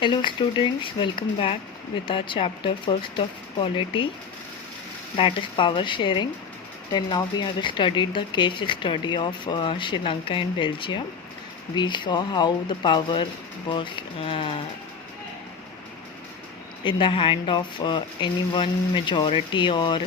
Hello students, welcome back with our chapter first of polity, that is power sharing. Till now we have studied the case study of Sri Lanka and Belgium. We saw how the power was in the hand of any one majority, or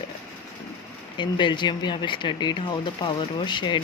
in Belgium we have studied how the power was shared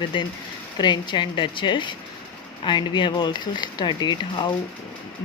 within French and Duchess, and we have also studied how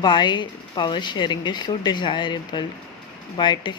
why power sharing is so desirable, why it is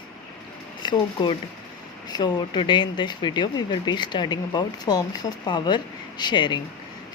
so good. So today in this video we will be studying about forms of power sharing.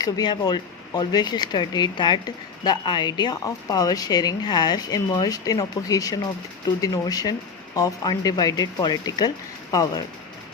So we have always studied that the idea of power sharing has emerged in opposition to the notion of undivided political power.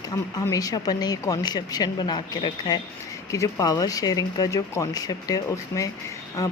हम हमेशा अपन ने ये conception बना के रखा है कि जो पावर शेयरिंग का जो कॉन्सेप्ट है उसमें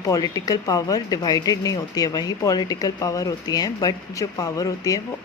पॉलिटिकल पावर डिवाइडेड नहीं होती है, वही पॉलिटिकल पावर होती हैं, बट जो पावर होती है वो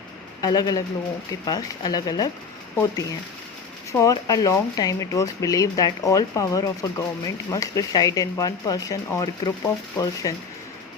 अलग अलग लोगों के पास अलग अलग होती हैं. For a long time it was believed that all power of a government must reside in one person or group of person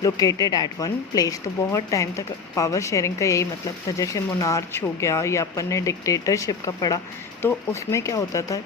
located at one place. तो बहुत टाइम तक पावर शेयरिंग का यही मतलब था. जैसे मोनार्च हो गया या अपन ने डिक्टेटरशिप का पढ़ा, तो उसमें क्या होता था,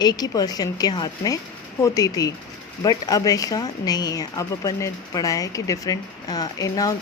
एक ही पर्सन के हाथ में होती थी. बट अब ऐसा नहीं है. अब अपन ने पढ़ा है कि different in a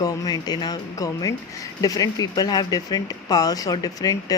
government different people have different powers और different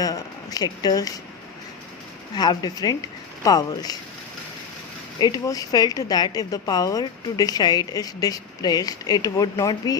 sectors have different powers. It was felt that if the power to decide is dispersed, it would not be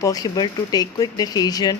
possible to take quick decision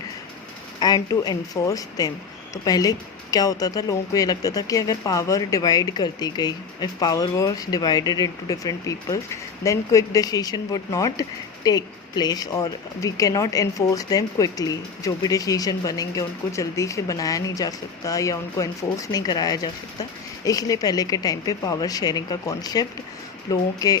and to enforce them. तो पहले क्या होता था, लोगों को ये लगता था कि अगर पावर डिवाइड कर दी गई, if power was divided into different peoples, then quick decision would not take place और we can not enforce them quickly. जो भी डिसीजन बनेंगे उनको जल्दी से बनाया नहीं जा सकता या उनको एनफोर्स नहीं कराया जा सकता. इसलिए पहले के टाइम पे पावर शेयरिंग का कॉन्सेप्ट लोगों के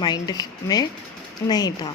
माइंड में नहीं था.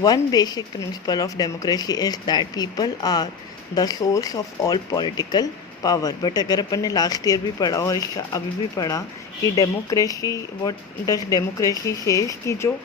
One basic principle of democracy is that people are the source of all political power. But अगर अपन ने लास्ट ईयर भी पढ़ा और इसका अभी भी पढ़ा कि democracy, what does democracy says, कि जो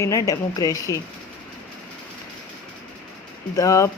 in a democracy the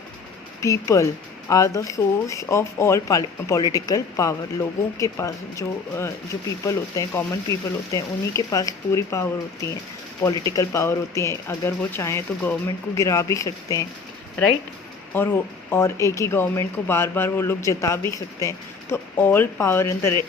people are the source of all political power. लोगों के पास जो पीपल होते हैं, कॉमन पीपल होते हैं, उन्हीं के पास पूरी पावर होती है, पॉलिटिकल पावर होती है. अगर वो चाहें तो गवर्नमेंट को गिरा भी सकते हैं, राइट. और एक ही गवर्नमेंट को बार बार वो लोग जिता भी सकते हैं. तो all power in the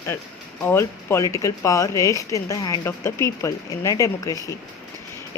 all political power rest in the hand of the people in a democracy.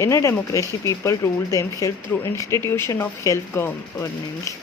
In a democracy people rule themselves through institution of self governance.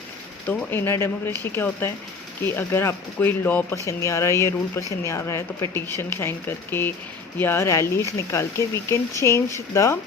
तो इन अ डेमोक्रेसी क्या होता है कि अगर आपको कोई law पसंद नहीं आ रहा है, ये रूल पसंद नहीं आ रहा है, तो पिटीशन साइन करके या रैलीज निकाल के we can change the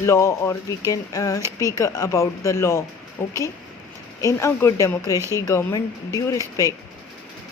law और we can speak about the law. Okay, in a good democracy,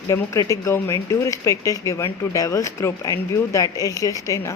democratic government, due respect is given to diverse group and view that exist in a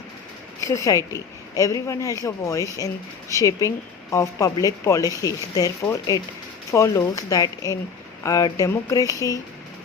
society. Everyone has a voice in shaping of public policies. Therefore, it follows that in a democracy,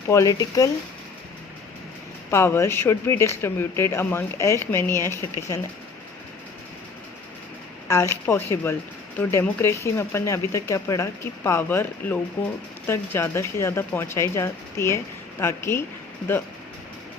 political power should be distributed among as many as citizens as possible. तो democracy में अपन ने अभी तक क्या पढ़ा कि power लोगों तक ज़्यादा से ज़्यादा पहुंचाई जाती है ताकि the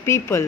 people,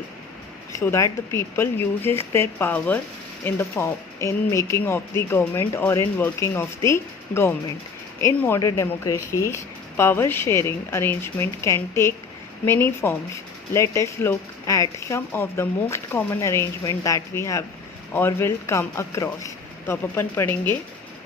so that the people uses their power in the form in making of the government or in working of the government. In modern democracies, power sharing arrangement can take many forms. Let us look at some of the most common arrangement that we have or will come across. तो अब अपन पढ़ेंगे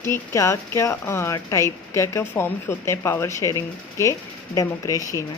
कि क्या क्या forms होते हैं power sharing के democracy में.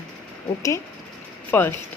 Okay, first,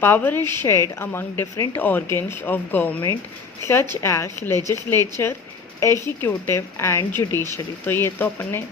power is shared among different organs of government such as legislature, executive and judiciary. तो ये तो अपन ने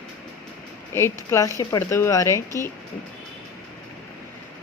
8th क्लास से पढ़ते हुए आ रहे हैं कि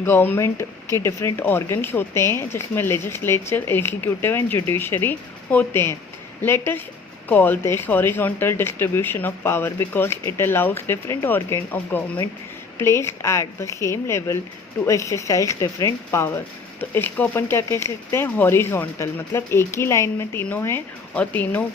गवर्नमेंट के डिफरेंट ऑर्गन्स होते हैं जिसमें लेजिस्लेचर, एग्जीक्यूटिव एंड जुडिशरी होते हैं. Let us call this horizontal distribution of power because it allows different organs of government placed at the same level to exercise different power. तो इसको अपन क्या कह सकते हैं, हॉरिजॉन्टल, मतलब एक ही लाइन में तीनों हैं और तीनों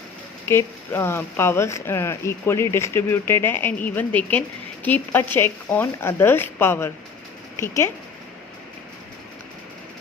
के पावर्स इक्वली डिस्ट्रीब्यूटेड है and even they can keep a check on others power. ठीक है.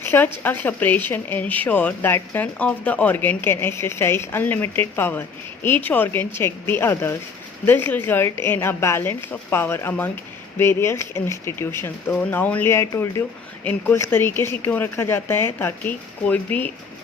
Such a separation ensures that none of the organ can exercise unlimited power. Each organ checks the others. This results in a balance of power among various institutions. तो now only I told you इनको इस तरीके से क्यों रखा जाता है ताकि कोई भी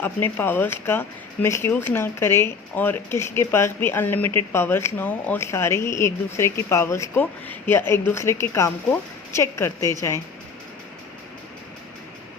अपने पावर्स का मिसयूज़ ना करे और किसी के पास भी अनलिमिटेड पावर्स ना हो और सारे ही एक दूसरे की पावर्स को या एक दूसरे के काम को चेक करते जाएं.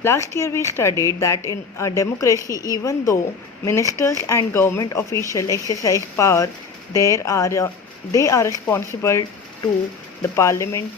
Last year we studied that in a democracy, even though ministers and government officials exercise power, they are responsible to the parliament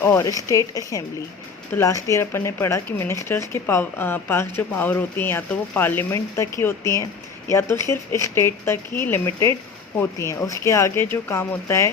or state assembly. तो लास्ट ईयर अपन ने पढ़ा कि मिनिस्टर्स के पास जो पावर होती हैं या तो वो पार्लियामेंट तक ही होती हैं या तो सिर्फ स्टेट तक ही लिमिटेड होती हैं. उसके आगे जो काम होता है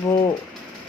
वो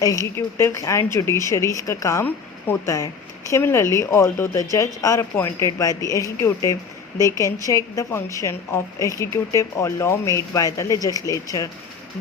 एग्जीक्यूटिव एंड जुडिशरीज का काम होता है. Similarly, although the judges are appointed by the executive, they can check the function of executive or law made by the legislature.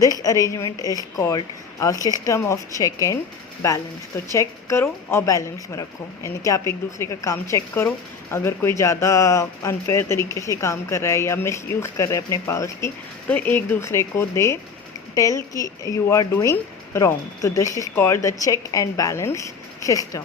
This arrangement is called a system of check and balance. तो check करो और balance में रखो, यानी कि आप एक दूसरे का काम चेक करो. अगर कोई ज़्यादा अनफेयर तरीके से काम कर रहा है या मिस यूज़ कर रहा है अपने पावर्स की तो एक दूसरे को दे टेल कि यू आर डूइंग रॉन्ग. तो this is called the check and balance system.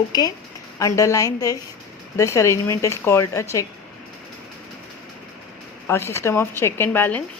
Okay, underline this. This arrangement is called a system of check and balance.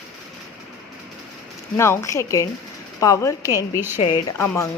Now, second, power can be shared among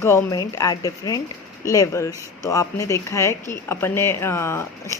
government at different levels. तो आपने देखा है कि अपन ने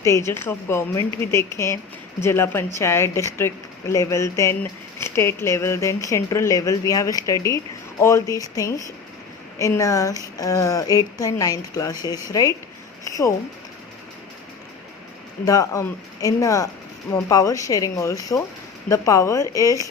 stages of government भी देखे हैं. जिला panchayat, district level, then state level, then central level. We have studied all these things in 8th and 9th classes, right? So the in power sharing also the power is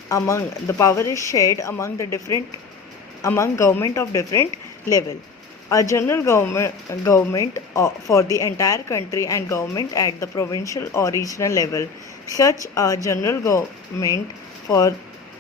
shared among government of different level. A general government for the entire country and government at the provincial or regional level. Such a general government for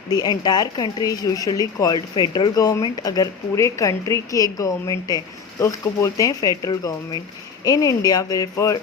the entire country is usually called federal government. अगर पूरे country की एक government है तो उसको बोलते हैं federal government. In India we refer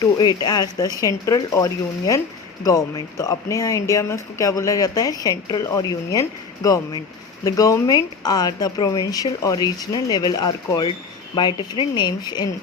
to it as the central or union government. तो अपने यहाँ इंडिया में उसको क्या बोला जाता है? central और union government. The government are the provincial or regional level are called by different names in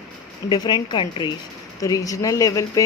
different countries. तो regional level पे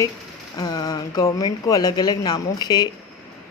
government को अलग अलग नामों से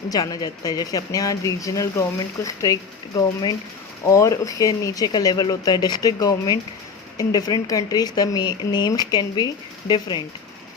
जाना जाता है. जैसे अपने यहाँ रीजनल गवर्नमेंट को स्टेट गवर्नमेंट और उसके नीचे का लेवल होता है district government. In different countries the names can be different.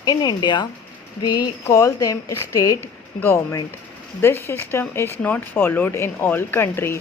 In India we call them state government. This system is not followed in all countries.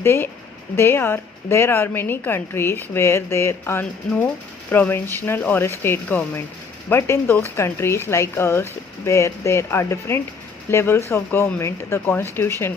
There are many countries where there are no provincial और state government. But in those countries like us where there are different levels of government, the constitution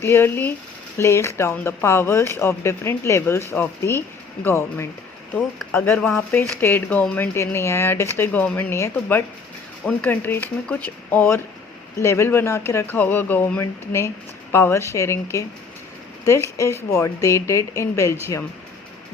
clearly lays down the powers of different levels of the government. तो अगर वहाँ पे state government नहीं है या district government नहीं है तो बट उन कंट्रीज़ में कुछ और लेवल बना के रखा होगा गवर्नमेंट ने पावर शेयरिंग के. This is what they did in Belgium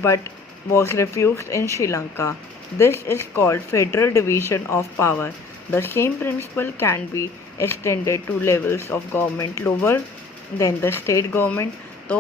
but was refused in Sri Lanka. This is called federal division of power. The same principle can be extended to levels of government lower than the state government. तो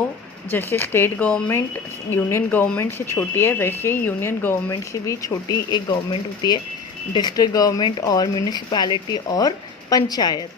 जैसे state government union government से छोटी है वैसे ही union government से भी छोटी एक गवर्नमेंट होती है डिस्ट्रिक्ट गवर्नमेंट और म्यूनिसिपैलिटी और panchayat.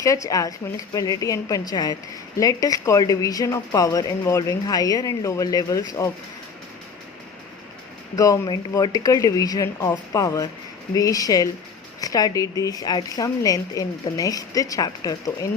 Such as municipality and panchayat. Let us call division of power involving higher and lower levels of government vertical division of power. We shall study this at some length in the next chapter. तो इन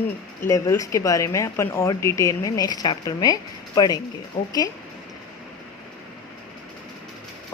levels के बारे में अपन और detail में next chapter में पढ़ेंगे. Okay,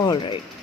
all right.